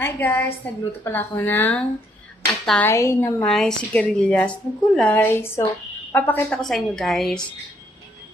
Hi guys! Nagluto pala ako ng atay na may sigarilyas na gulay. So, papakita ko sa inyo guys.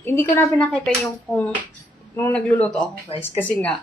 Hindi ko na pinakita yung kung nung nagluluto ako guys. Kasi nga,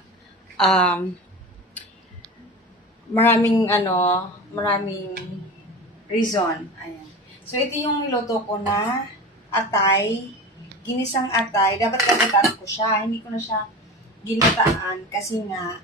maraming reason. Ayan. So, ito yung niluto ko na atay. Ginisang atay. Dapat gagataan ko siya. Hindi ko na siya ginataan kasi nga,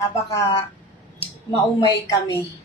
baka maumay kami.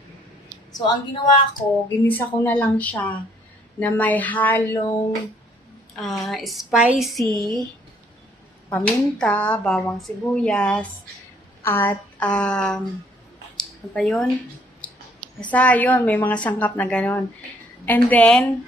So, ang ginawa ko, ginisa ko na lang siya na may halong spicy, paminta, bawang sibuyas, at ano pa yun? Basta yun, may mga sangkap na ganon. And then,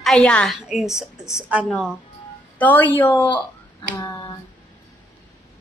toyo,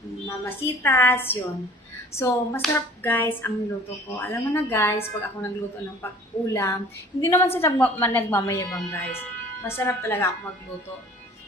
mamasitas, yun. So, masarap guys ang niluto ko. Alam mo na guys, pag ako nagluto ng pag-ulam, hindi naman sa nagmamayabang guys. Masarap talaga ako magluto.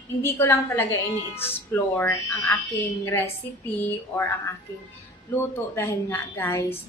Hindi ko lang talaga ini-explore ang aking recipe or ang aking luto dahil nga guys,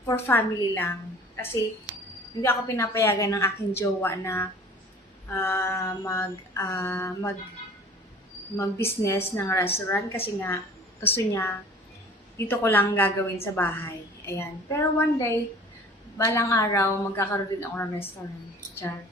for family lang. Kasi, hindi ako pinapayagan ng aking jowa na mag-business ng restaurant kasi nga gusto niya dito ko lang gagawin sa bahay. Ayan. Pero one day, balang araw, magkakaroon din ako ng restaurant. Char.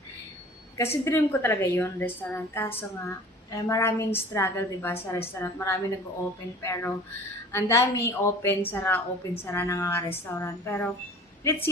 Kasi dream ko talaga yun, restaurant. Kaso nga, maraming struggle, diba, sa restaurant. Maraming nag-open, pero ang dami open, sara ng mga restaurant. Pero, let's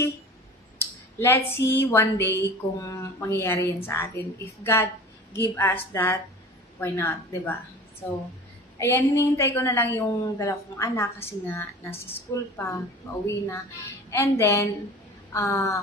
see one day kung mangyayari yan sa atin. If God give us that, why not, diba? So, ayan, hinihintay ko na lang yung dalawa kong anak kasi nga nasa school pa, pauwi na. And then,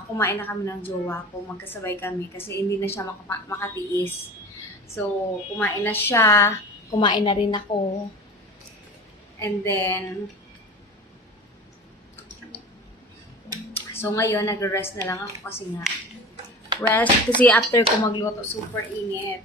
kumain na kami ng jowa ko, magkasabay kami kasi hindi na siya makatiis. So, kumain na siya, kumain na rin ako. And then, so ngayon, nag-rest na lang ako kasi nga, kasi after ko magluto, super init.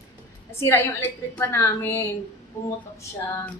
Nasira yung electric pa namin. Pumutok siya.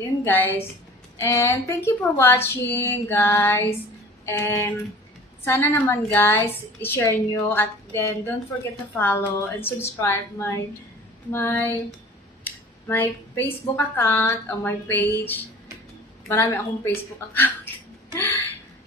Yun, guys. And thank you for watching, guys. And sana naman, guys, i-share nyo. At then, don't forget to follow and subscribe my Facebook account or my page. Marami akong Facebook account.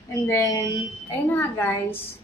And then, ayun na nga, guys.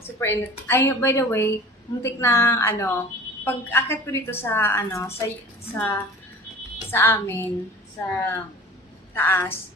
Super init. Ay, by the way, muntik na, pag akit ko dito sa amin, sa taas,